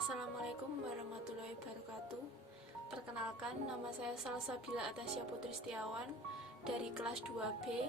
Assalamualaikum warahmatullahi wabarakatuh. Perkenalkan, nama saya Salsabila Atasya Putri Setiawan dari kelas 2B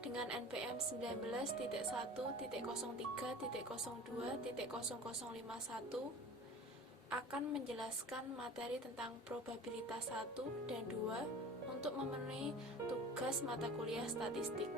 dengan NPM 19.1.03.02.0051 akan menjelaskan materi tentang probabilitas 1 dan 2 untuk memenuhi tugas mata kuliah statistik.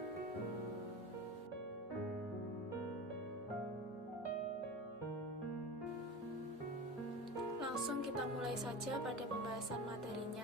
Langsung kita mulai saja pada pembahasan materinya.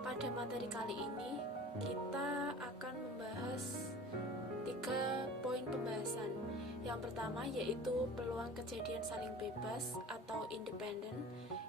Pada materi kali ini kita akan membahas 3 poin pembahasan. Yang pertama yaitu peluang kejadian saling bebas atau independen.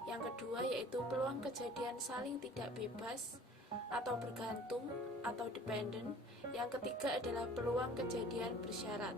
Yang kedua yaitu peluang kejadian saling tidak bebas atau bergantung atau dependen. Yang ketiga adalah peluang kejadian bersyarat.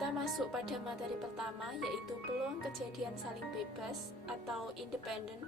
Kita masuk pada materi pertama yaitu peluang kejadian saling bebas atau independen.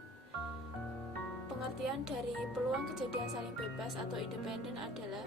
Pengertian dari peluang kejadian saling bebas atau independen adalah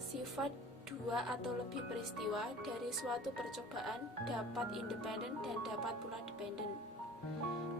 sifat dua atau lebih peristiwa dari suatu percobaan dapat independen dan dapat pula dependen.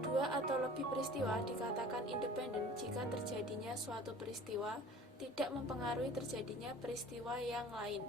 Dua atau lebih peristiwa dikatakan independen jika terjadinya suatu peristiwa tidak mempengaruhi terjadinya peristiwa yang lain.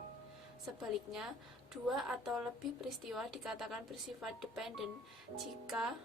Sebaliknya, dua atau lebih peristiwa dikatakan bersifat dependen jika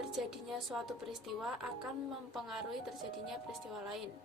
terjadinya suatu peristiwa akan mempengaruhi terjadinya peristiwa lain.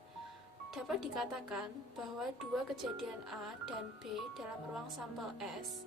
Dapat dikatakan bahwa dua kejadian A dan B dalam ruang sampel S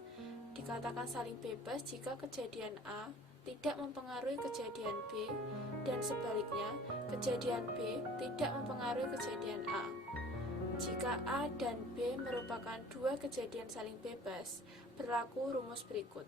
dikatakan saling bebas jika kejadian A tidak mempengaruhi kejadian B dan sebaliknya kejadian B tidak mempengaruhi kejadian A. Jika A dan B merupakan dua kejadian saling bebas, berlaku rumus berikut.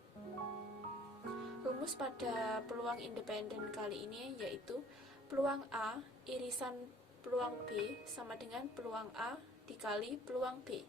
Rumus pada peluang independen kali ini yaitu peluang A irisan peluang B sama dengan peluang A dikali peluang B.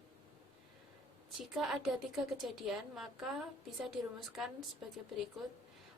Jika ada 3 kejadian, maka bisa dirumuskan sebagai berikut.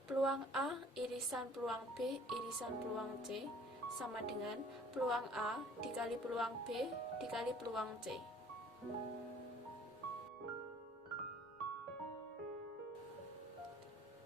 Peluang A irisan peluang B irisan peluang C sama dengan peluang A dikali peluang B dikali peluang C.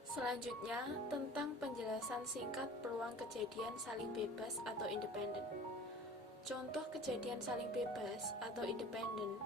Selanjutnya, tentang penjelasan singkat peluang kejadian saling bebas atau independen. Contoh kejadian saling bebas atau independen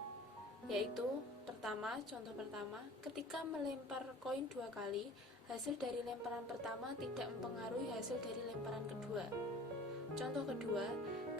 yaitu contoh pertama, ketika melempar koin 2 kali, hasil dari lemparan pertama tidak mempengaruhi hasil dari lemparan kedua. Contoh kedua,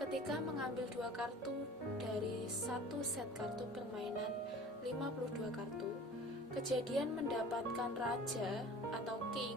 ketika mengambil 2 kartu dari satu set kartu permainan 52 kartu, kejadian mendapatkan raja atau king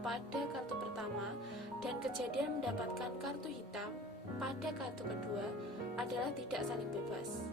pada kartu pertama dan kejadian mendapatkan kartu hitam pada kartu kedua adalah tidak saling bebas.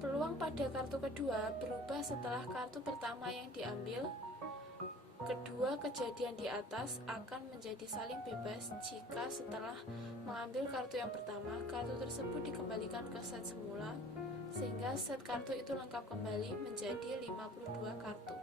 Peluang pada kartu kedua berubah setelah kartu pertama yang diambil. Kedua kejadian di atas akan menjadi saling bebas jika setelah mengambil kartu yang pertama, kartu tersebut dikembalikan ke set semula, sehingga set kartu itu lengkap kembali menjadi 52 kartu.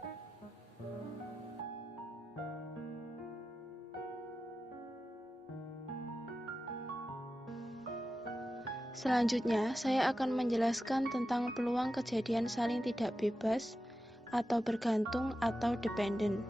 Selanjutnya, saya akan menjelaskan tentang peluang kejadian saling tidak bebas atau bergantung atau dependen.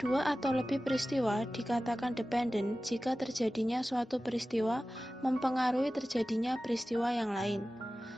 Dua atau lebih peristiwa dikatakan dependen jika terjadinya suatu peristiwa mempengaruhi terjadinya peristiwa yang lain.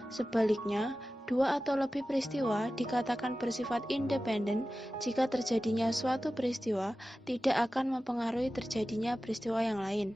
Sebaliknya, dua atau lebih peristiwa dikatakan bersifat independen jika terjadinya suatu peristiwa tidak akan mempengaruhi terjadinya peristiwa yang lain.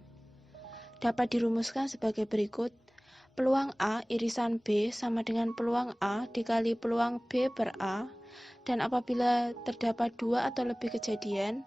Dapat dirumuskan sebagai berikut. Peluang A irisan B sama dengan peluang A dikali peluang B per A, dan apabila terdapat 2 atau lebih kejadian,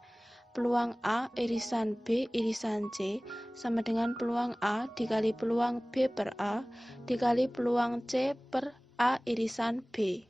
peluang A irisan B irisan C sama dengan peluang A dikali peluang B per A dikali peluang C per A irisan B.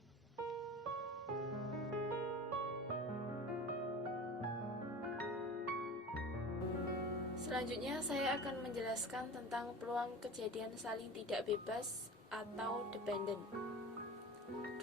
Selanjutnya saya akan menjelaskan tentang peluang kejadian saling tidak bebas atau dependen.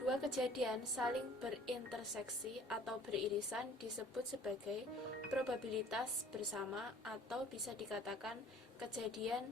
dua kejadian saling berinterseksi atau beririsan disebut sebagai probabilitas bersama, atau bisa dikatakan kejadian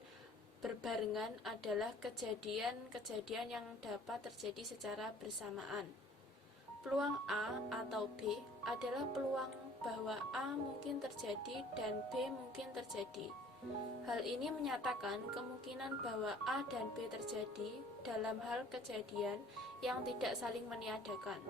berbarengan adalah kejadian-kejadian yang dapat terjadi secara bersamaan. Peluang A atau B adalah peluang bahwa A mungkin terjadi dan B mungkin terjadi. Hal ini menyatakan kemungkinan bahwa A dan B terjadi dalam hal kejadian yang tidak saling meniadakan.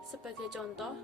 Sebagai contoh,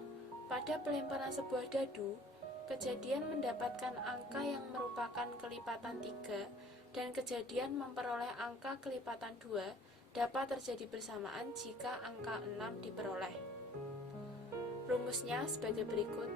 pada pelemparan sebuah dadu, kejadian mendapatkan angka yang merupakan kelipatan 3 dan kejadian memperoleh angka kelipatan 2 dapat terjadi bersamaan jika angka 6 diperoleh. Rumusnya sebagai berikut.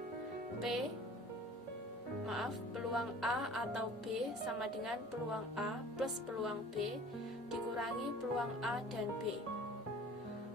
Peluang A atau B sama dengan peluang A plus peluang B dikurangi peluang A dan B.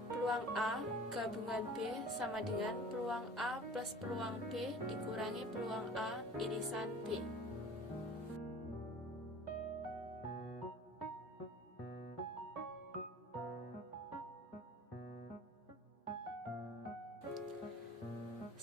Peluang A gabungan B sama dengan peluang A plus peluang B dikurangi peluang A irisan B.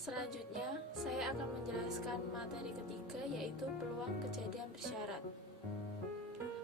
Selanjutnya, saya akan menjelaskan materi ketiga, yaitu peluang kejadian bersyarat.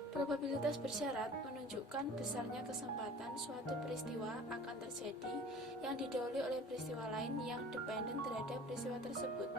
Probabilitas bersyarat menunjukkan besarnya kesempatan suatu peristiwa akan terjadi yang didahului oleh peristiwa lain yang dependen terhadap peristiwa tersebut.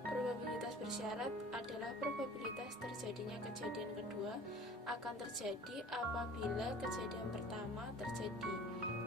Probabilitas bersyarat adalah probabilitas terjadinya kejadian kedua akan terjadi apabila kejadian pertama terjadi.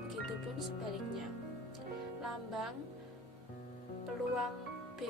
Begitupun sebaliknya. Lambang peluang B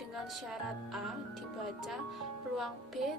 dengan syarat A dibaca peluang B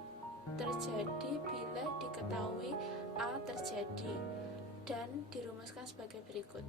terjadi bila diketahui A terjadi dan dirumuskan sebagai berikut.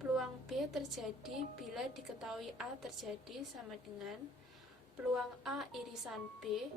Peluang B terjadi bila diketahui A terjadi sama dengan peluang A irisan B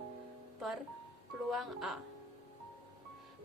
per peluang A.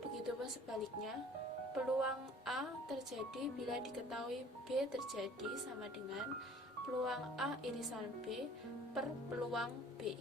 Begitupun sebaliknya, peluang A terjadi bila diketahui B terjadi sama dengan peluang A irisan B per peluang B.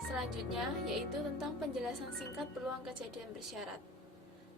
Selanjutnya yaitu tentang penjelasan singkat peluang kejadian bersyarat.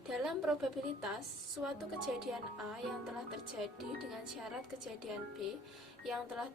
Dalam probabilitas, suatu kejadian A yang telah terjadi dengan syarat kejadian B yang telah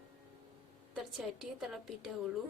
terjadi terlebih dahulu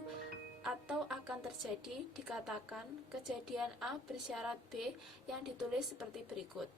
atau akan terjadi dikatakan kejadian A bersyarat B yang ditulis seperti berikut.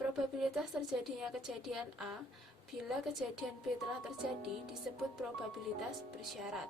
Probabilitas terjadinya kejadian A bila kejadian B telah terjadi disebut probabilitas bersyarat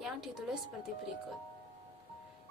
yang ditulis seperti berikut.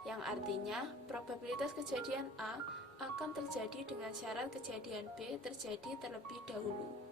Yang artinya probabilitas kejadian A akan terjadi dengan syarat kejadian B terjadi terlebih dahulu.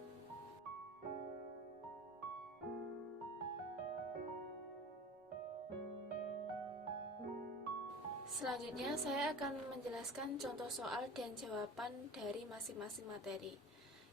Selanjutnya, saya akan menjelaskan contoh soal dan jawaban dari masing-masing materi.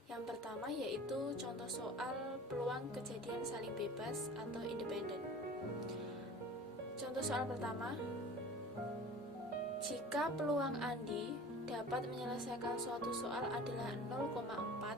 Yang pertama yaitu contoh soal peluang kejadian saling bebas atau independen. Contoh soal pertama, jika peluang Andi dapat menyelesaikan suatu soal adalah 0,4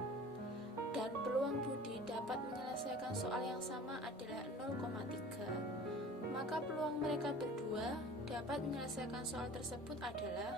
dan peluang Budi dapat menyelesaikan soal yang sama adalah 0,3, maka peluang mereka berdua dapat menyelesaikan soal tersebut adalah.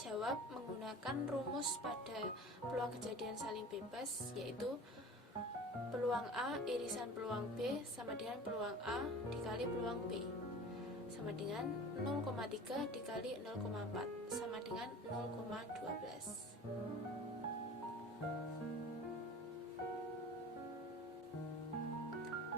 Jawab menggunakan rumus pada peluang kejadian saling bebas, yaitu peluang A irisan peluang B sama dengan peluang A dikali peluang B sama dengan 0,3 dikali 0,4 sama dengan 0,12.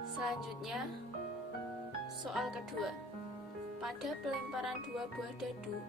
Selanjutnya, soal kedua. Pada pelemparan dua buah dadu,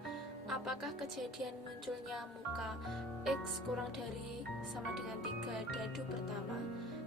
apakah kejadian munculnya muka X kurang dari sama dengan 3 dadu pertama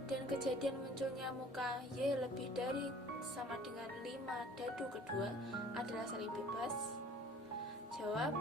dan kejadian munculnya muka Y lebih dari sama dengan 5 dadu kedua adalah saling bebas? Jawab,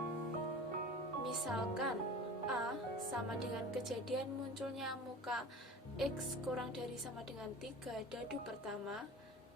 misalkan A sama dengan kejadian munculnya muka X kurang dari sama dengan 3 dadu pertama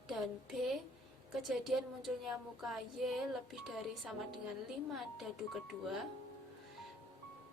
dan B kejadian munculnya muka Y lebih dari sama dengan 5 dadu kedua,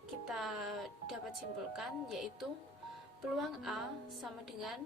kita dapat simpulkan yaitu peluang A sama dengan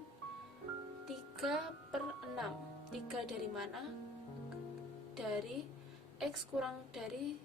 3/6. 3 dari mana? dari X kurang dari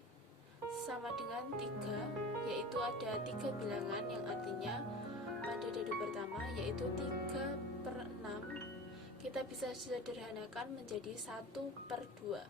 sama dengan 3, yaitu ada 3 bilangan yang artinya pada dadu pertama yaitu 3/6, kita bisa sederhanakan menjadi 1/2.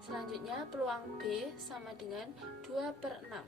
Selanjutnya peluang B sama dengan 2/6.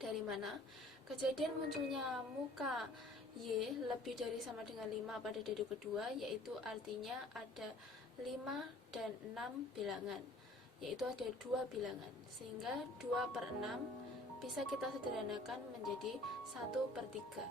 Dari mana? Kejadian munculnya muka Y lebih dari sama dengan 5 pada dadu kedua, yaitu artinya ada 5 dan 6 bilangan, yaitu ada 2 bilangan, sehingga 2/6 bisa kita sederhanakan menjadi 1/3.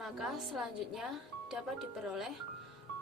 Maka selanjutnya dapat diperoleh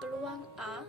peluang A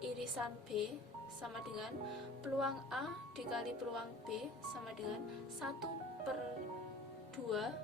irisan B sama dengan peluang A dikali peluang B sama dengan 1/2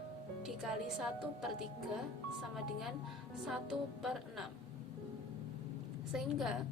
dikali 1/3 sama dengan 1/6. Sehingga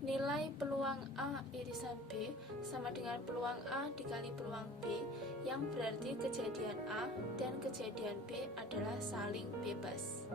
nilai peluang A irisan B sama dengan peluang A dikali peluang B, yang berarti kejadian A dan kejadian B adalah saling bebas.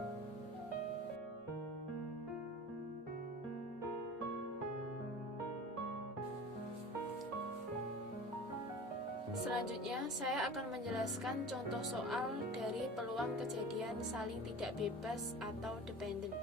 Selanjutnya, saya akan menjelaskan contoh soal dari peluang kejadian saling tidak bebas atau dependent.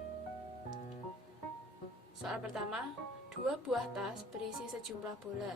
Soal pertama, 2 buah tas berisi sejumlah bola.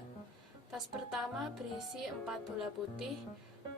Tas pertama berisi 4 bola putih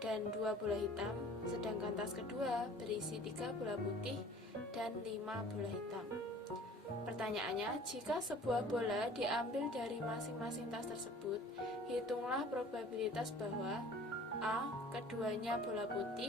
dan 2 bola hitam, sedangkan tas kedua berisi 3 bola putih dan 5 bola hitam. Pertanyaannya, jika sebuah bola diambil dari masing-masing tas tersebut, hitunglah probabilitas bahwa A. keduanya bola putih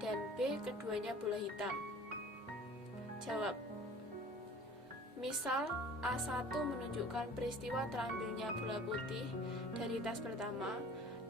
dan B. keduanya bola hitam. Jawab. Misal A1 menunjukkan peristiwa terambilnya bola putih dari tas pertama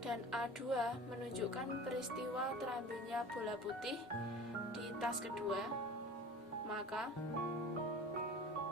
dan A2 menunjukkan peristiwa terambilnya bola putih di tas kedua, maka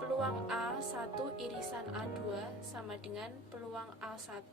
peluang A1 irisan A2 sama dengan peluang A1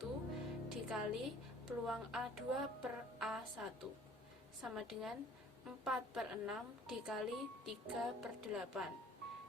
dikali peluang A2 per A1 sama dengan 4/6 dikali 3/8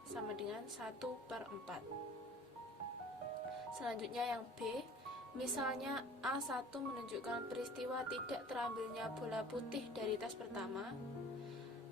sama dengan 1/4. Selanjutnya yang B, misalnya A1 menunjukkan peristiwa tidak terambilnya bola putih dari tas pertama,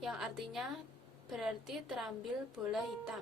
yang artinya berarti terambil bola hitam,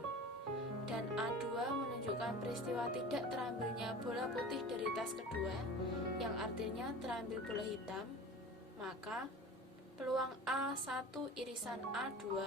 dan A2 menunjukkan peristiwa tidak terambilnya bola putih dari tas kedua, yang artinya terambil bola hitam, maka peluang A1 irisan A2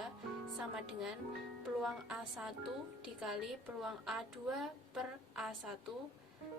sama dengan peluang A1 dikali peluang A2 per A1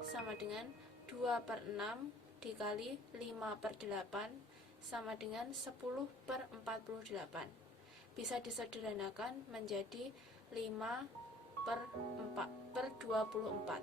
sama dengan 2/6 dikali 5/8 sama dengan 10/48. Bisa disederhanakan menjadi 5/24.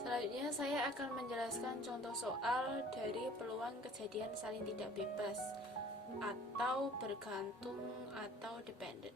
Selanjutnya saya akan menjelaskan contoh soal dari peluang kejadian saling tidak bebas atau bergantung atau dependent.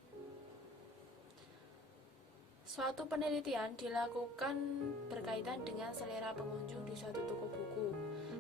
Suatu penelitian dilakukan berkaitan dengan selera pengunjung di suatu toko buku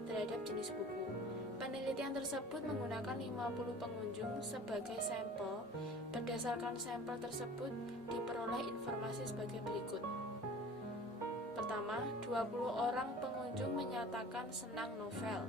terhadap jenis buku. Penelitian tersebut menggunakan 50 pengunjung sebagai sampel. Berdasarkan sampel tersebut diperoleh informasi sebagai berikut. Pertama, 20 orang pengunjung menyatakan senang novel.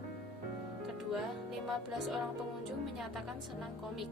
Kedua, 15 orang pengunjung menyatakan senang komik.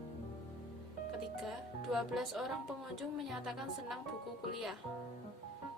Ketiga, 12 orang pengunjung menyatakan senang buku kuliah.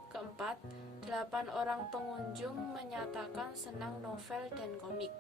Keempat, 8 orang pengunjung menyatakan senang novel dan komik.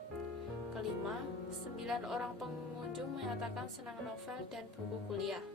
Kelima, 9 orang pengunjung menyatakan senang novel dan buku kuliah.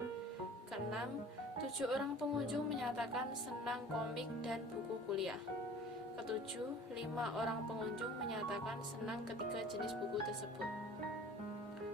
Keenam, 7 orang pengunjung menyatakan senang komik dan buku kuliah. Ketujuh, 5 orang pengunjung menyatakan senang ketiga jenis buku tersebut.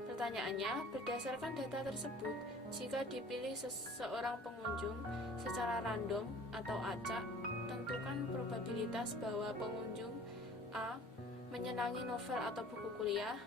Pertanyaannya, berdasarkan data tersebut, jika dipilih seseorang pengunjung secara random atau acak, tentukan probabilitas bahwa pengunjung A. menyenangi novel atau buku kuliah,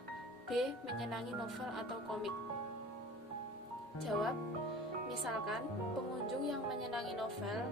B. menyenangi novel atau komik. Jawab. Misalkan pengunjung yang menyenangi novel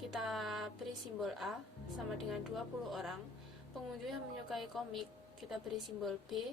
kita beri simbol A sama dengan 20 orang, pengunjung yang menyukai komik kita beri simbol B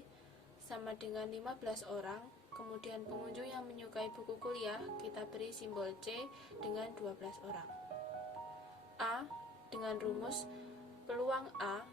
sama dengan 15 orang. Kemudian pengunjung yang menyukai buku kuliah kita beri simbol C dengan 12 orang. A dengan rumus peluang A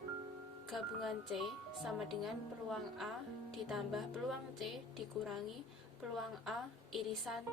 gabungan C sama dengan peluang A ditambah peluang C dikurangi peluang A irisan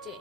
C.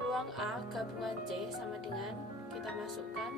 Peluang A gabungan C sama dengan, kita masukkan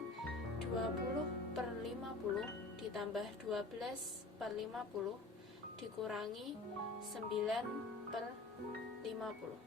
20/50 ditambah 12/50 dikurangi 9/50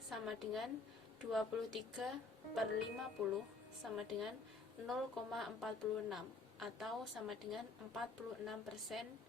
sama dengan 23/50 sama dengan 0,46 atau sama dengan 46%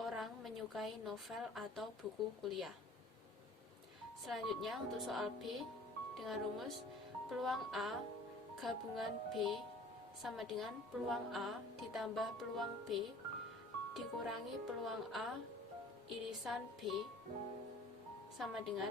orang menyukai novel atau buku kuliah. Selanjutnya untuk soal B dengan rumus peluang A gabungan B sama dengan peluang A ditambah peluang B dikurangi peluang A irisan B sama dengan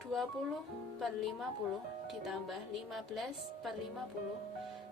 20/50 ditambah 15/50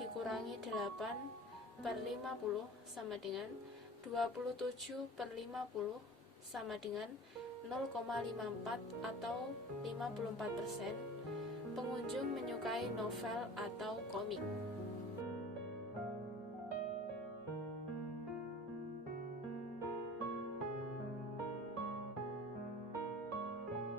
dikurangi 8/50 sama dengan 27/50 sama dengan 0,54 atau 54% pengunjung menyukai novel atau komik.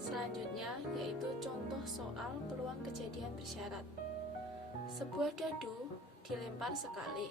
Selanjutnya yaitu contoh soal peluang kejadian bersyarat. Sebuah dadu dilempar sekali.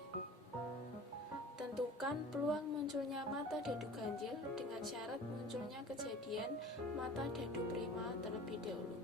Tentukan peluang munculnya mata dadu ganjil dengan syarat munculnya kejadian mata dadu prima terlebih dahulu.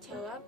Jawab,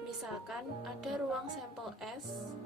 misalkan ada ruang sampel S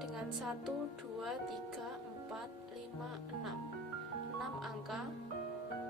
dengan 1, 2, 3, 4, 5, 6 angka,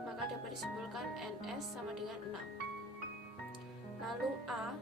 maka dapat disimpulkan NS sama dengan 6. Lalu A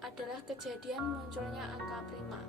adalah kejadian munculnya angka prima,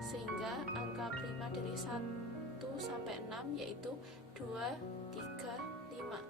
sehingga angka prima dari 1 sampai 6 yaitu 2, 3, 5,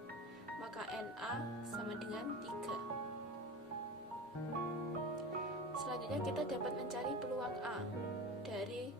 maka NA sama dengan 3. Selanjutnya kita dapat mencari peluang A dari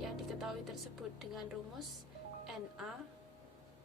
yang diketahui tersebut dengan rumus NA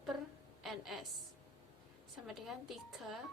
per NS sama dengan 3/6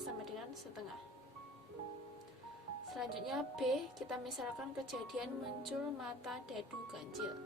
sama dengan setengah. Selanjutnya B, kita misalkan kejadian muncul mata dadu ganjil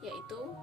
yaitu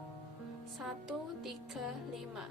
1, 3, 5.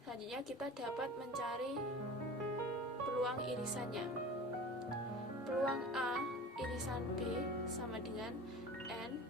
Selanjutnya kita dapat mencari peluang irisannya. Peluang A irisan B sama dengan N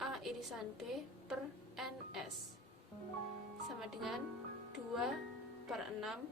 A irisan B per NS sama dengan 2/6.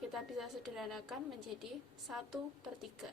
Kita bisa sederhanakan menjadi 1/3.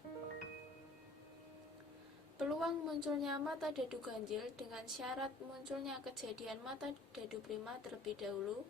Peluang munculnya mata dadu ganjil dengan syarat munculnya kejadian mata dadu prima terlebih dahulu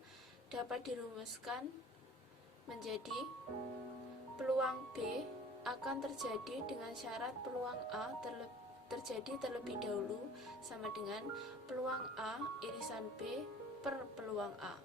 dapat dirumuskan menjadi peluang B akan terjadi dengan syarat peluang A terjadi terlebih dahulu sama dengan peluang A irisan B per peluang A.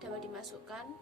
Dapat dimasukkan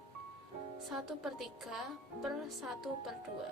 1/3 per 1/2.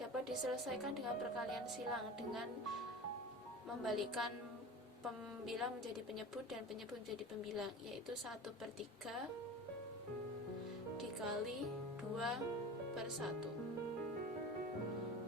Dapat diselesaikan dengan perkalian silang dengan membalikkan pembilang menjadi penyebut dan penyebut menjadi pembilang, yaitu 1/3 dikali 2/1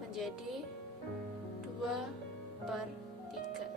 menjadi 2/3.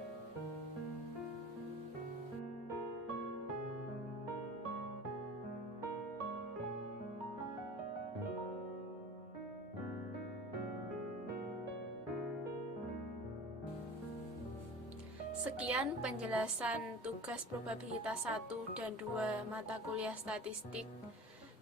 Sekian penjelasan tugas probabilitas 1 dan 2 mata kuliah statistik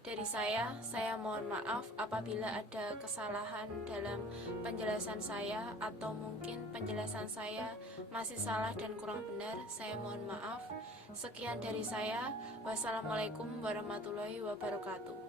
dari saya. Saya mohon maaf apabila ada kesalahan dalam penjelasan saya atau mungkin penjelasan saya masih salah dan kurang benar. Saya mohon maaf. Sekian dari saya. Wassalamualaikum warahmatullahi wabarakatuh.